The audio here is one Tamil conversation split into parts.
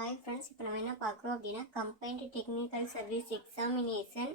ஹாய் ஃப்ரெண்ட்ஸ், இப்போ நம்ம என்ன பார்க்குறோம் அப்படின்னா combined technical service examination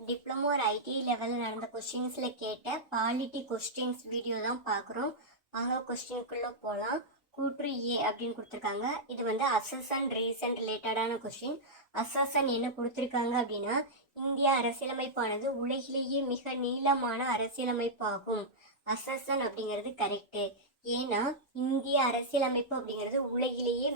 diploma ஒரு ஐடி லெவலில் நடந்த கொஸ்டின்ஸில் கேட்ட பாலிட்டி கொஸ்டின்ஸ் வீடியோ தான் பார்க்குறோம். வாங்க கொஸ்டினுக்குள்ளே போகலாம். கூற்று ஏ அப்படின்னு கொடுத்துருக்காங்க. இது வந்து அசஸ் ரீசன் ரிலேட்டடான கொஸ்டின். அசஸன் என்ன கொடுத்துருக்காங்க அப்படின்னா, இந்திய அரசியலமைப்பானது உலகிலேயே மிக நீளமான அரசியலமைப்பாகும். அசஸன் அப்படிங்கிறது கரெக்டு. ஏன்னா இந்திய அரசியலமைப்பு அப்படிங்கிறது உலகிலேயே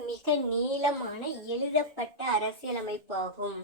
மிக நீளமான எழுதப்பட்ட அரசியலமைப்பாகும்.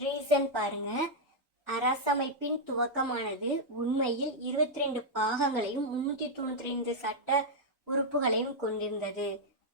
ரீசன் பாருங்க, அரசமைப்பின் துவக்கமானது உண்மையில் 22 பாகங்களையும் 392 சட்ட உறுப்புகளையும் கொண்டிருந்தது.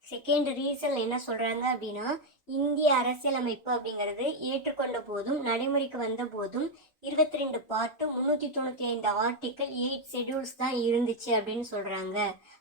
செகண்ட் ரீசன் என்ன சொல்றாங்க அப்படின்னா, இந்திய அரசியலமைப்பு அப்படிங்கிறது ஏற்றுக்கொண்ட போதும் நடைமுறைக்கு வந்த போதும் 22 பார்ட்டு 395 ஆர்டிக்கல் 8 ஷெடியூல்ஸ் தான் இருந்துச்சு அப்படின்னு சொல்றாங்க.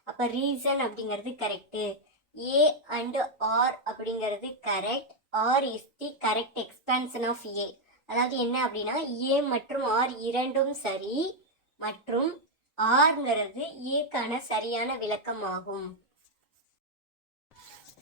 அப்ப ரீசன் அப்படிங்கிறது கரெக்டு. ஏ அண்ட் ஆர் அப்படிங்கிறது correct. R is the correct expansion of A. அதாவது என்ன அப்படின்னா, ஏ மற்றும் ஆர் இரண்டும் சரி மற்றும் ஆர்ங்கிறது ஏக்கான சரியான விளக்கமாகும்.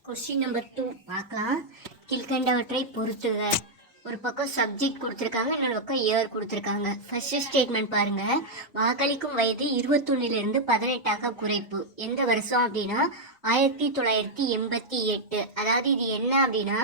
கொஸ்டின் நம்பர் 2 பார்க்கலாம். கீழ்கண்டவற்றை பொறுத்துக. ஒரு பக்கம் சப்ஜெக்ட் கொடுத்துருக்காங்க, இன்னொரு பக்கம் இயர் கொடுத்துருக்காங்க. ஃபர்ஸ்ட் ஸ்டேட்மெண்ட் பாருங்க, வாக்களிக்கும் வயது 21 18 குறைப்பு. எந்த வருஷம் அப்படின்னா 1988. அதாவது இது என்ன அப்படின்னா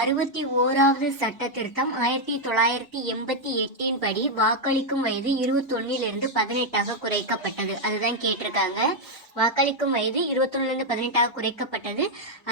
61வது சட்ட திருத்தம் 1988 படி வாக்களிக்கும் வயது 21 18 குறைக்கப்பட்டது. அதுதான் கேட்டிருக்காங்க. வாக்களிக்கும் வயது 21 18 குறைக்கப்பட்டது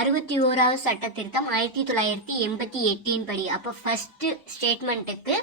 61வது சட்ட திருத்தம் 1988 படி. அப்போ ஃபர்ஸ்ட் ஸ்டேட்மெண்ட்டுக்கு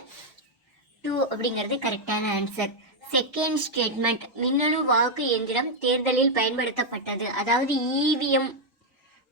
2 அப்படிங்கிறது கரெக்டான ஆன்சர். செகண்ட் ஸ்டேட்மெண்ட், மின்னணு வாக்கு எந்திரம் தேர்தலில் பயன்படுத்தப்பட்டது. அதாவது இவிஎம்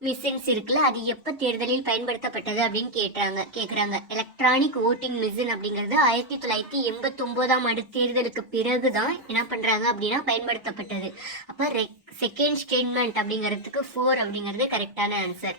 மிஷின்ஸ் இருக்குல்ல, அது எப்போ தேர்தலில் பயன்படுத்தப்பட்டது அப்படின்னு கேட்குறாங்க. எலக்ட்ரானிக் ஓட்டிங் மிஷின் அப்படிங்கிறது 1989ஆம் ஆண்டு தேர்தலுக்கு பிறகு தான் என்ன பண்ணுறாங்க அப்படின்னா பயன்படுத்தப்பட்டது. அப்போ செகண்ட் ஸ்டேட்மெண்ட் அப்படிங்கிறதுக்கு 4 அப்படிங்கிறது கரெக்டான ஆன்சர்.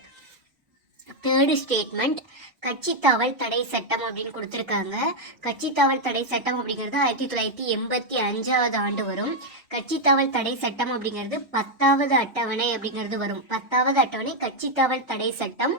தேர்டு ஸ்டேட்மெண்ட், கட்சி தாவல் தடை சட்டம் அப்படின்னு கொடுத்துருக்காங்க. கட்சி தாவல் தடை சட்டம் அப்படிங்கிறது 1985ஆவது ஆண்டு வரும். கட்சி தாவல் தடை சட்டம் அப்படிங்கிறது 10வது அட்டவணை அப்படிங்கிறது வரும். 10வது அட்டவணை கட்சி தாவல் தடை சட்டம்.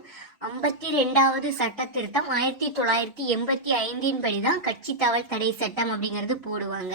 52வது சட்ட திருத்தம் 1985 படி தான் கட்சி தாவல் தடை சட்டம் அப்படிங்கிறது போடுவாங்க.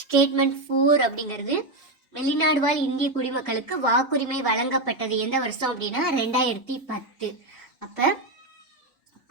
ஸ்டேட்மெண்ட் 4 அப்படிங்கிறது, வெளிநாடு வாழ் இந்திய குடிமக்களுக்கு வாக்குரிமை வழங்கப்பட்டது எந்த வருஷம் அப்படின்னா 2010. அப்ப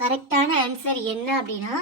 கரெக்டான ஆன்சர் என்ன அப்படின்னா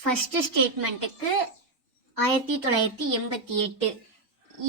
ஃபர்ஸ்ட் ஸ்டேட்மெண்ட்டுக்கு 1988.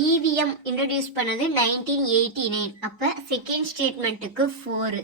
இவிஎம் இன்ட்ரடியூஸ் பண்ணது 1989. அப்ப செகண்ட் ஸ்டேட்மெண்ட்டுக்கு 4.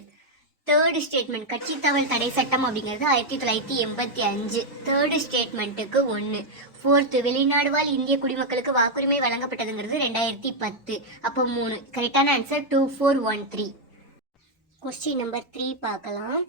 தேர்டு ஸ்டேட்மெண்ட், கட்சி தாவல் தடை சட்டம் அப்படிங்கிறது 1985. தேர்டு ஸ்டேட்மெண்ட்டுக்கு 1. ஃபோர்த்து, வெளிநாடு வாழ் இந்திய குடிமக்களுக்கு வாக்குரிமை வழங்கப்பட்டதுங்கிறது 2010. அப்போ 3. கரெக்டான ஆன்சர் 2 4 1 3. கொஸ்டின் நம்பர் 3 பார்க்கலாம்.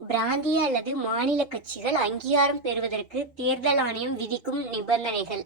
பிராந்திய அல்லது மாநில கட்சிகள் அங்கீகாரம் பெறுவதற்கு தேர்தல் ஆணையம் விதிக்கும் நிபந்தனைகள்.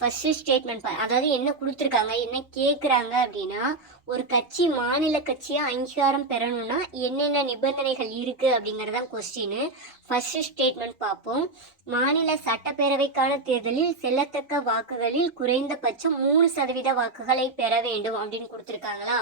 ஃபர்ஸ்ட் ஸ்டேட்மெண்ட், அதாவது என்ன கொடுத்துருக்காங்க, என்ன கேட்குறாங்க அப்படின்னா, ஒரு கட்சி மாநில கட்சியை அங்கீகாரம் பெறணும்னா என்னென்ன நிபந்தனைகள் இருக்குது அப்படிங்கிறதான் கொஸ்டின். ஃபர்ஸ்ட் ஸ்டேட்மெண்ட் பார்ப்போம். மாநில சட்டப்பேரவைக்கான தேர்தலில் செல்லத்தக்க வாக்குகளில் குறைந்தபட்சம் 3% வாக்குகளை பெற வேண்டும் அப்படின்னு கொடுத்துருக்காங்களா.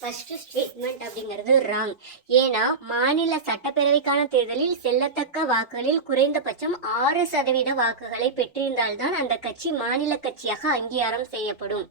ஃபர்ஸ்ட் ஸ்டேட்மெண்ட் அப்படிங்கிறது ராங். ஏன்னா மாநில சட்டப்பேரவைக்கான தேர்தலில் செல்லத்தக்க வாக்குகளில் குறைந்தபட்சம் 6% வாக்குகளை பெற்றிருந்தால்தான் அந்த கட்சி மாநில கட்சியாக அங்கீகாரம் செய்யப்படும்.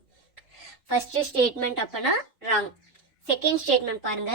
ஃபர்ஸ்ட் ஸ்டேட்மெண்ட் அப்பனா ராங். செகண்ட் ஸ்டேட்மெண்ட் பாருங்க,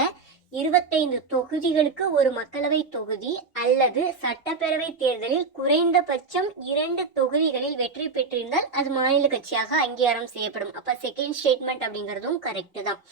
25 தொகுதிகளுக்கு ஒரு மக்களவை தொகுதி அல்லது சட்டப்பேரவை தேர்தலில் குறைந்தபட்சம் 2 தொகுதிகளில் வெற்றி பெற்றிருந்தால் அது மாநில கட்சியாக அங்கீகாரம் செய்யப்படும். அப்ப செகண்ட் ஸ்டேட்மெண்ட் அப்படிங்கிறதும் கரெக்ட் தான்.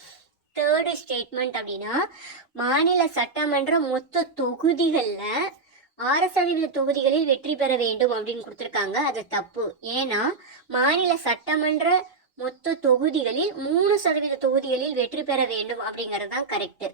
தேர்டு ஸ்டேட்மெண்ட் அப்படின்னா, மாநில சட்டமன்ற மொத்த தொகுதிகளில் 6% தொகுதிகளில் வெற்றி பெற வேண்டும் அப்படின்னு கொடுத்துருக்காங்க. அது தப்பு. ஏன்னா மாநில சட்டமன்ற மொத்த தொகுதிகளில் 3% தொகுதிகளில் வெற்றி பெற வேண்டும் அப்படிங்கிறது தான் கரெக்ட்.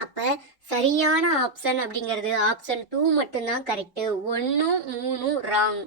அப்ப சரியான ஆப்ஷன் அப்படிங்கிறது ஆப்ஷன் 2 மட்டும்தான் கரெக்ட். 1 3 ராங்.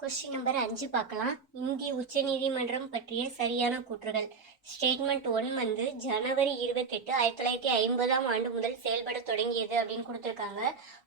கொஸ்டின் நம்பர் 5 பார்க்கலாம். இந்திய உச்ச நீதிமன்றம் பற்றிய சரியான கூற்றுகள். ஸ்டேட்மெண்ட் 1 வந்து ஜனவரி 28 1950ஆம் ஆண்டு முதல் செயல்பட தொடங்கியது அப்படின்னு கொடுத்துருக்காங்க.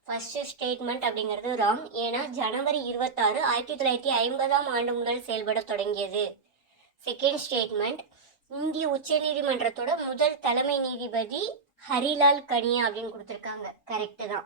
ஃபர்ஸ்ட் ஸ்டேட்மெண்ட் அப்படிங்கிறது ராங். ஏன்னா ஜனவரி 26 1950ஆம் ஆண்டு முதல் செயல்பட தொடங்கியது. செகண்ட் ஸ்டேட்மெண்ட், இந்திய உச்சநீதிமன்றத்தோட முதல் தலைமை நீதிபதி ஹரிலால் கனியா அப்படின்னு கொடுத்துருக்காங்க. கரெக்டு தான்.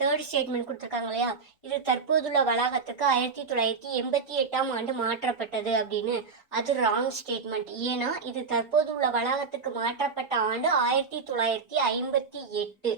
தேர்ட் ஸ்டேட்மெண்ட் கொடுத்துருக்காங்க இல்லையா, இது தற்போதுள்ள வளாகத்துக்கு 1988 மாற்றப்பட்டது அப்படின்னு. அது ராங் ஸ்டேட்மெண்ட். ஏன்னா இது தற்போதுள்ள வளாகத்துக்கு மாற்றப்பட்ட ஆண்டு 1958.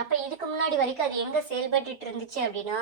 அப்ப இதுக்கு முன்னாடி வரைக்கும் அது எங்க செயல்பட்டு இருந்துச்சு அப்படின்னா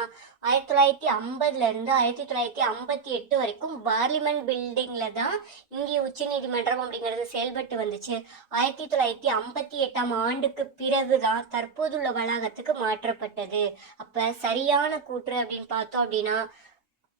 1950 இருந்து 1958 வரைக்கும் பார்லிமெண்ட் பில்டிங்ல தான் இந்திய உச்ச நீதிமன்றம் அப்படிங்கிறது செயல்பட்டு வந்துச்சு. 1958 பிறகுதான் தற்போதுள்ள வளாகத்துக்கு மாற்றப்பட்டது. அப்ப சரியான கூற்று அப்படின்னு பார்த்தோம் அப்படின்னா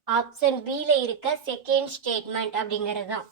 ஆப்ஷன் பில இருக்க செகண்ட் ஸ்டேட்மெண்ட் அப்படிங்கிறது தான்.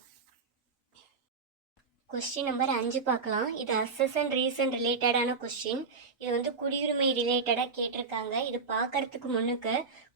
கொஸ்டின் நம்பர் 5 பார்க்கலாம். இது அசஸ் அண்ட் ரீசன் ரிலேட்டடான கொஸ்டின். இது குடியுரிமை ரிலேட்டடாக கேட்டிருக்காங்க. இது பார்க்கறதுக்கு முன்னுக்கு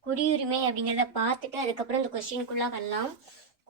குடியுரிமை அப்படிங்கிறத பார்த்துட்டு அதுக்கப்புறம் இந்த கொஸ்டினுக்குள்ளே வரலாம்.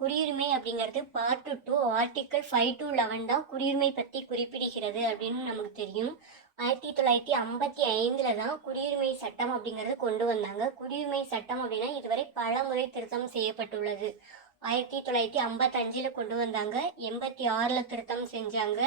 குடியுரிமை அப்படிங்கிறது பார்ட் 2 ஆர்டிக்கல் 5 to 11 தான் குடியுரிமை பற்றி குறிப்பிடுகிறது அப்படின்னு நமக்கு தெரியும். 1955 தான் குடியுரிமை சட்டம் அப்படிங்கிறது கொண்டு வந்தாங்க. குடியுரிமை சட்டம் அப்படின்னா இதுவரை பல முறை திருத்தம் செய்யப்பட்டுள்ளது. 1955 கொண்டு வந்தாங்க, 86 திருத்தம் செஞ்சாங்க.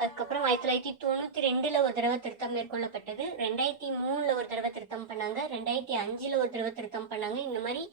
அதுக்கப்புறம் 1992 ஒரு தடவை திருத்தம் மேற்கொள்ளப்பட்டது, 2003 ஒரு தடவை திருத்தம் பண்ணாங்க, 2005 ஒரு தடவை திருத்தம் பண்ணாங்க. இந்த மாதிரி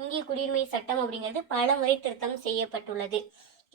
இந்திய குடியுரிமை சட்டம் அப்படிங்கிறது பல முறை திருத்தம் செய்யப்பட்டுள்ளது.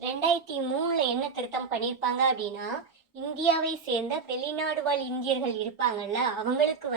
2003 என்ன திருத்தம் பண்ணியிருப்பாங்க அப்படின்னா, இந்தியாவை சேர்ந்த வெளிநாடு வாழ் இந்தியர்கள் இருப்பாங்கல்ல, அவங்களுக்கு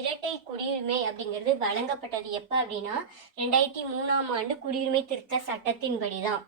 இரட்டை குடியுரிமை அப்படிங்கிறது வழங்கப்பட்டது. எப்ப அப்படின்னா 2003 குடியுரிமை திருத்த சட்டத்தின்படி தான்.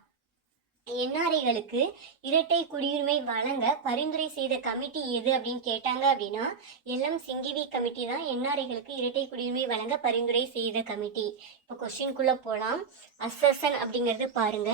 என்ஆர்ஐகளுக்கு இரட்டை குடியுரிமை வழங்க பரிந்துரை செய்த கமிட்டி எது அப்படின்னு கேட்டாங்க அப்படின்னா எல்எம் சிங்கிவி கமிட்டி தான் என்ஆர்ஐகளுக்கு இரட்டை குடியுரிமை வழங்க பரிந்துரை செய்த கமிட்டி. இப்போ கொஸ்டின்குள்ள போகலாம். அசசன் அப்படிங்கிறது பாருங்க,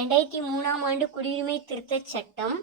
2003 குடியுரிமை திருத்த சட்டம்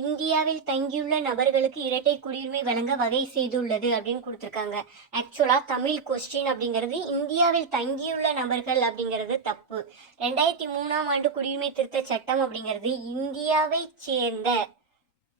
இந்தியாவில் தங்கியுள்ள நபர்களுக்கு இரட்டை குடியுரிமை வழங்க வகை செய்துள்ளது அப்படின்னு கொடுத்துருக்காங்க. ஆக்சுவலாக தமிழ் கொஸ்டின் அப்படிங்கிறது இந்தியாவில் தங்கியுள்ள நபர்கள் அப்படிங்கிறது தப்பு. 2003 குடியுரிமை திருத்த சட்டம் அப்படிங்கிறது இந்தியாவை சேர்ந்த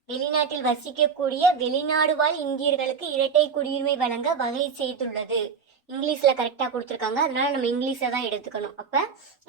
வெளிநாட்டில் வசிக்கக்கூடிய வெளிநாடு வாழ் இந்தியர்களுக்கு இரட்டை குடியுரிமை வழங்க வகை செய்துள்ளது. இங்கிலீஷில் கரெக்டாக கொடுத்துருக்காங்க, அதனால நம்ம இங்கிலீஷை தான் எடுத்துக்கணும். அப்போ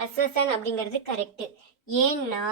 அசசன் அப்படிங்கிறது கரெக்டு. ஏன்னா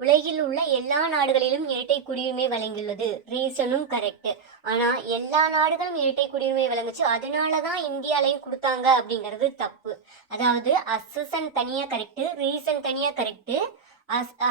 உலகில் உள்ள எல்லா நாடுகளிலும் இரட்டை குடியுரிமை வழங்கியுள்ளது. ரீசனும் கரெக்டு. ஆனால் எல்லா நாடுகளும் இரட்டை குடியுரிமை வழங்குச்சு, அதனால தான் இந்தியாலையும் கொடுத்தாங்க அப்படிங்கிறது தப்பு. அதாவது அசசன் தனியாக கரெக்டு, ரீசன் தனியாக கரெக்டு.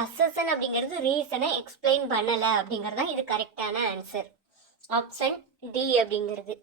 அசசன் அப்படிங்கிறது ரீசனை எக்ஸ்பிளைன் பண்ணலை அப்படிங்கிறது தான் இது கரெக்டான ஆன்சர். ஆப்ஷன் டி அப்படிங்கிறது.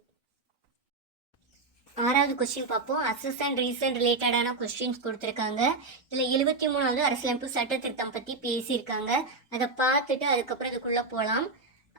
6வது கொஸ்டின் பார்ப்போம். அசஸ் அண்ட் ரீசன் ரிலேட்டடான கொஸ்டின்ஸ் கொடுத்துருக்காங்க. இதில் 73வது அரசியலமைப்பு சட்ட திருத்தம் பற்றி பேசியிருக்காங்க. அதை பார்த்துட்டு அதுக்கப்புறம் இதுக்குள்ளே போகலாம்.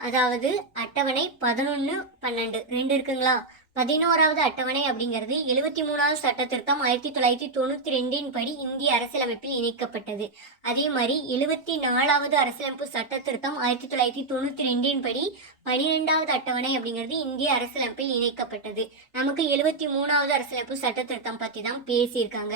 அதாவது அட்டவணை 11, 12 2 இருக்குங்களா. 11வது அட்டவணை அப்படிங்கிறது 73வது சட்ட திருத்தம் 1992 படி இந்திய அரசியலமைப்பில் இணைக்கப்பட்டது. அதே மாதிரி 74வது அரசியலமைப்பு சட்ட திருத்தம் 1992 படி 12வது அட்டவணை அப்படிங்கிறது இந்திய அரசியலமைப்பில் இணைக்கப்பட்டது. நமக்கு 73வது அரசியலமைப்பு சட்ட திருத்தம் பற்றி தான் பேசியிருக்காங்க.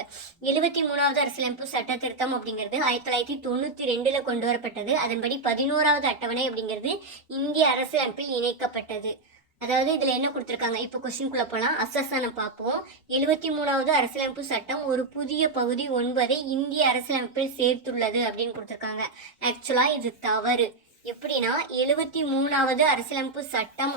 73வது அரசியலமைப்பு சட்ட திருத்தம் அப்படிங்கிறது 1992 கொண்டு வரப்பட்டது. அதன்படி 11வது அட்டவணை அப்படிங்கிறது இந்திய அரசியலமைப்பில் இணைக்கப்பட்டது. அதாவது இதில் என்ன கொடுத்துருக்காங்க, இப்போ கொஸ்டின்குள்ளே போகலாம். அசசனை பார்ப்போம். 73வது அரசியலமைப்பு சட்டம் ஒரு புதிய பகுதி 9 இந்திய அரசியலமைப்பில் சேர்த்துள்ளது அப்படின்னு கொடுத்துருக்காங்க. ஆக்சுவலாக இது தவறு. எப்படின்னா 73வது அரசியலமைப்பு சட்டம்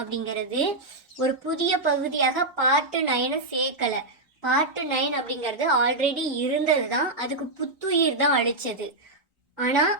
அப்படிங்கிறது ஒரு புதிய பகுதியாக பார்ட் 9 சேர்க்கலை. பார்ட் 9 அப்படிங்கிறது ஆல்ரெடி இருந்தது தான், அதுக்கு புத்துயிர் தான் அளிச்சது. ஆனால்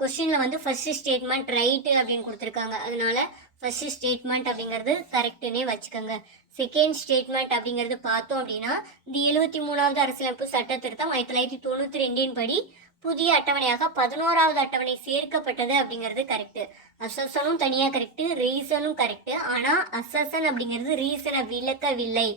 கொஸ்டினில் ஃபர்ஸ்ட் ஸ்டேட்மெண்ட் ரைட்டு அப்படின்னு கொடுத்துருக்காங்க. அதனால ஃபர்ஸ்ட் ஸ்டேட்மெண்ட் அப்படிங்கிறது கரெக்டுன்னே வச்சுக்கோங்க. செகண்ட் ஸ்டேட்மெண்ட் அப்படிங்கிறது பார்த்தோம் அப்படின்னா இந்த 73வது அரசியலமைப்பு சட்ட திருத்தம் 1992 படி புதிய அட்டவணையாக 11வது அட்டவணை சேர்க்கப்பட்டது அப்படிங்கிறது கரெக்டு. அசசனும் தனியாக கரெக்டு, ரீசனும் கரெக்டு. ஆனால் அசசன் அப்படிங்கிறது ரீசனை விளக்கவில்லை.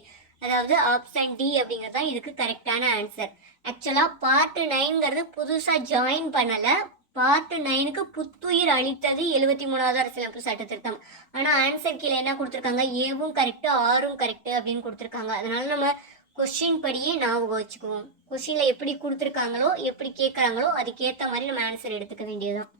அதாவது ஆப்ஷன் டி அப்படிங்கிறது தான் இதுக்கு கரெக்டான ஆன்சர். ஆக்சுவலாக பார்ட் 9ங்கிறது புதுசாக ஜாயின் பண்ணலை, பார்ட் 9க்கு புத்துயிர் அளித்தது 73வது அரசியலமைப்பு சட்ட திருத்தம். ஆனால் ஆன்சர் கீழே என்ன கொடுத்துருக்காங்க, ஏவும் கரெக்டு ஆரும் கரெக்டு அப்படின்னு கொடுத்துருக்காங்க. அதனால நம்ம கொஸ்டின் படியே ஞாபகம் வச்சுக்குவோம். கொஸ்டினில் எப்படி கொடுத்துருக்காங்களோ எப்படி கேட்குறாங்களோ அதுக்கேற்ற மாதிரி நம்ம ஆன்சர் எடுத்துக்க வேண்டியதுதான்.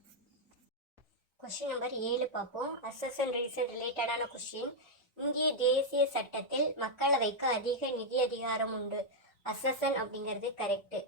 கொஸ்டின் நம்பர் 7 பார்ப்போம். அசஸ் அண்ட் ரீசன் ரிலேட்டடான கொஸ்டின். இந்திய தேசிய சட்டத்தில் மக்களவைக்கு அதிக நிதி அதிகாரம் உண்டு. அசசன் அப்படிங்கிறது கரெக்டு.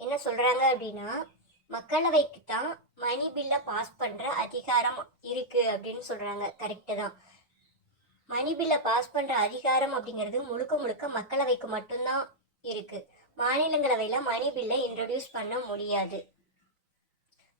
என்ன சொல்கிறாங்க அப்படின்னா மக்களவைக்கு தான் மணி பில்லை பாஸ் பண்ணுற அதிகாரம் இருக்கு அப்படின்னு சொல்கிறாங்க. கரெக்டு தான். மணி பில்லை பாஸ் பண்ணுற அதிகாரம் அப்படிங்கிறது முழுக்க முழுக்க மக்களவைக்கு மட்டும்தான் இருக்கு. மாநிலங்களவையில் மணி பில்லை இன்ட்ரடியூஸ் பண்ண முடியாது.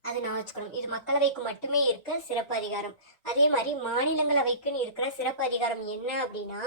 அதை நான் வச்சுக்கணும். இது மக்களவைக்கு மட்டுமே இருக்க சிறப்பு அதிகாரம். அதே மாதிரி மாநிலங்களவைக்குன்னு இருக்கிற சிறப்பு அதிகாரம் என்ன அப்படின்னா,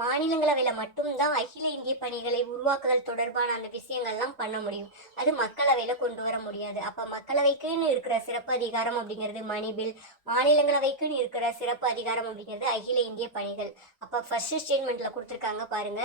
மாநிலங்களவையில் மட்டும்தான் அகில இந்திய பணிகளை உருவாக்குதல் தொடர்பான அந்த விஷயங்கள்லாம் பண்ண முடியும். அது மக்களவையில் கொண்டு வர முடியாது. அப்போ மக்களவைக்குன்னு இருக்கிற சிறப்பு அதிகாரம் அப்படிங்கிறது மணி பில், மாநிலங்களவைக்குன்னு இருக்கிற சிறப்பு அதிகாரம் அப்படிங்கிறது அகில இந்திய பணிகள். அப்போ ஃபர்ஸ்ட் ஸ்டேட்மெண்ட்டில் கொடுத்துருக்காங்க பாருங்க,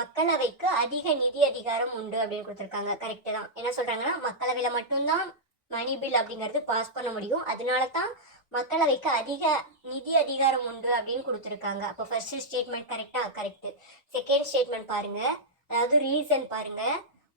மக்களவைக்கு அதிக நிதி அதிகாரம் உண்டு அப்படின்னு கொடுத்துருக்காங்க. கரெக்டு தான். என்ன சொல்கிறாங்கன்னா, மக்களவையில் மட்டும்தான் மணி பில் அப்படிங்கிறது பாஸ் பண்ண முடியும். அதனால தான் மக்களவைக்கு அதிக நிதி அதிகாரம் உண்டு அப்படின்னு கொடுத்துருக்காங்க. அப்போ ஃபர்ஸ்ட் ஸ்டேட்மெண்ட் கரெக்டா? கரெக்டு. செகண்ட் ஸ்டேட்மெண்ட் பாருங்க, அதாவது ரீசன் பாருங்க,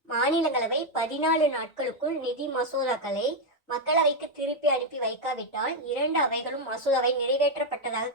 மாநிலங்களவை 14 நாட்களுக்குள் நிதி மசோதாக்களை மக்களவைக்கு திருப்பி அனுப்பி வைக்காவிட்டால் 2 அவைகளும் மசோதாவை நிறைவேற்றப்பட்டதாக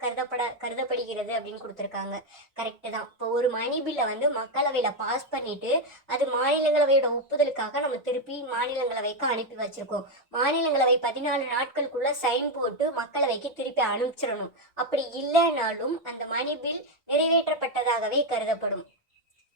கருதப்படுகிறது அப்படின்னு கொடுத்துருக்காங்க. கரெக்டு தான். இப்போ ஒரு மணி பில்லை வந்து மக்களவையில் பாஸ் பண்ணிட்டு அது மாநிலங்களவையோட ஒப்புதலுக்காக நம்ம திருப்பி மாநிலங்களவைக்கு அனுப்பி வச்சிருக்கோம். மாநிலங்களவை 14 நாட்களுக்குள்ள சைன் போட்டு மக்களவைக்கு திருப்பி அனுப்பிச்சிடணும். அப்படி இல்லைனாலும் அந்த மணி பில் நிறைவேற்றப்பட்டதாகவே கருதப்படும்.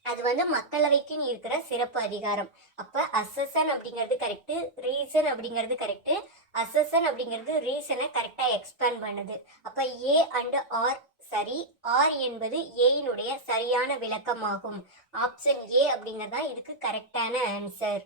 அது வந்து மக்களவைக்குன்னு இருக்கிற சிறப்பு அதிகாரம். அப்போ அசஷன் அப்படிங்கிறது கரெக்டு, ரீசன் அப்படிங்கிறது கரெக்டு. அசஷன் அப்படிங்கிறது ரீசனை கரெக்டாக எக்ஸ்பேண்ட் பண்ணுது. அப்போ ஏ அண்ட் ஆர் சரி, ஆர் என்பது ஏயினுடைய சரியான விளக்கமாகும். ஆப்ஷன் ஏ அப்படிங்கிறது தான் இதுக்கு கரெக்டான ஆன்சர்.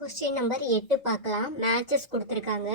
கொஸ்டின் நம்பர் 8 பார்க்கலாம். மேட்சஸ் கொடுத்துருக்காங்க.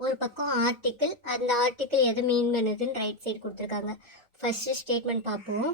ஒரு பக்கம் ஆர்டிக்கிள், அந்த ஆர்டிக்கிள் எது மீன் பண்ணுதுன்னு ரைட் சைடு கொடுத்துருக்காங்க. ஃபர்ஸ்ட் ஸ்டேட்மெண்ட் பார்ப்போம்.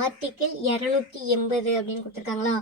ஆர்டிக்கிள் 280 அப்படின்னு கொடுத்துருக்காங்களா.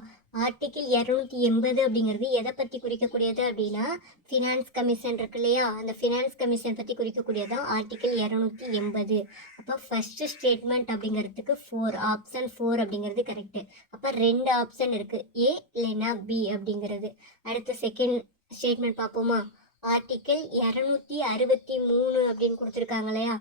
ஆர்டிக்கிள் 280 அப்படிங்கிறது எதை பற்றி குறிக்கக்கூடியது அப்படின்னா, ஃபினான்ஸ் கமிஷன் இருக்கு இல்லையா, அந்த ஃபினான்ஸ் கமிஷன் பற்றி குறிக்கக்கூடியதான் ஆர்டிக்கிள் 280. அப்போ ஃபர்ஸ்ட் ஸ்டேட்மெண்ட் அப்படிங்கிறதுக்கு 4, ஆப்ஷன் 4 அப்படிங்கிறது கரெக்டு. அப்போ 2 ஆப்ஷன் இருக்குது, ஏ இல்லைன்னா பி அப்படிங்கிறது. அடுத்து செகண்ட் ஸ்டேட்மெண்ட் பார்ப்போமா. ஆர்டிக்கிள் 263 அப்படின்னு கொடுத்துருக்காங்க இல்லையா.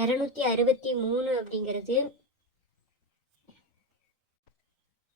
263 அப்படிங்கிறது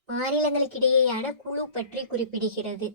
மாநிலங்களுக்கிடையேயான குழு பற்றி குறிப்பிடுகிறது.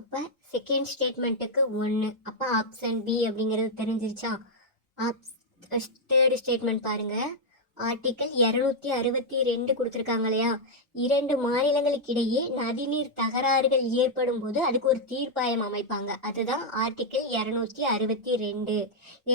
அப்போ செகண்ட் ஸ்டேட்மெண்ட்டுக்கு 1. அப்போ ஆப்ஷன் பி அப்படிங்கிறது தெரிஞ்சிருச்சா. தேர்ட் ஸ்டேட்மெண்ட் பாருங்க. ஆர்டிக்கிள் 262 கொடுத்துருக்காங்க இல்லையா. 2 மாநிலங்களுக்கிடையே நதிநீர் தகராறுகள் ஏற்படும் போது அதுக்கு ஒரு தீர்ப்பாயம் அமைப்பாங்க. அதுதான் ஆர்டிக்கிள் 262.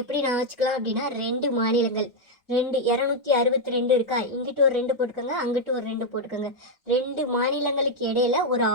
எப்படி நான் வச்சுக்கலாம் அப்படின்னா, 2 மாநிலங்கள், 262 இருக்கா, இங்கிட்டு ஒரு 2 போட்டுக்கோங்க, அங்கிட்டு ஒரு 2 போட்டுக்கோங்க. 2 மாநிலங்களுக்கு இடையில ஒரு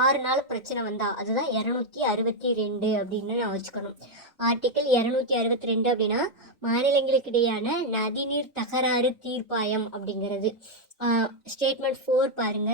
6 நாள் பிரச்சனை வந்தா அதுதான் 262 அப்படின்னு நான் வச்சுக்கணும். ஆர்டிக்கிள் 262 அப்படின்னா மாநிலங்களுக்கு இடையான நதிநீர் தகராறு தீர்ப்பாயம் அப்படிங்கிறது. ஸ்டேட்மெண்ட் 4 பாருங்க.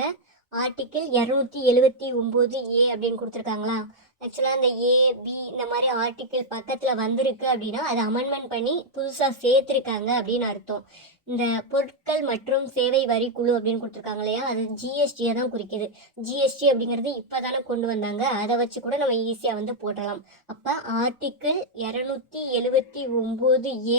ஆர்டிக்கிள் 279 ஏ அப்படின்னு கொடுத்துருக்காங்களா. ஆக்சுவலாக அந்த ஏ பி இந்த மாதிரி ஆர்டிக்கிள் பக்கத்தில் வந்திருக்கு அப்படின்னா அதை அமெண்ட்மெண்ட் பண்ணி புதுசாக சேர்த்துருக்காங்க அப்படின்னு அர்த்தம். இந்த பொருட்கள் மற்றும் சேவை வரி குழு அப்படின்னு கொடுத்துருக்காங்க இல்லையா, அது ஜிஎஸ்டியை தான் குறிக்குது. ஜிஎஸ்டி அப்படிங்கிறது இப்போ தானே கொண்டு வந்தாங்க, அதை வச்சு கூட நம்ம ஈஸியாக வந்து போடலாம். அப்போ ஆர்டிக்கிள் 279 ஏ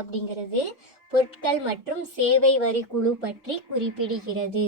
அப்படிங்கிறது பொருட்கள் மற்றும் சேவை வரி குழு பற்றி குறிப்பிடுகிறது.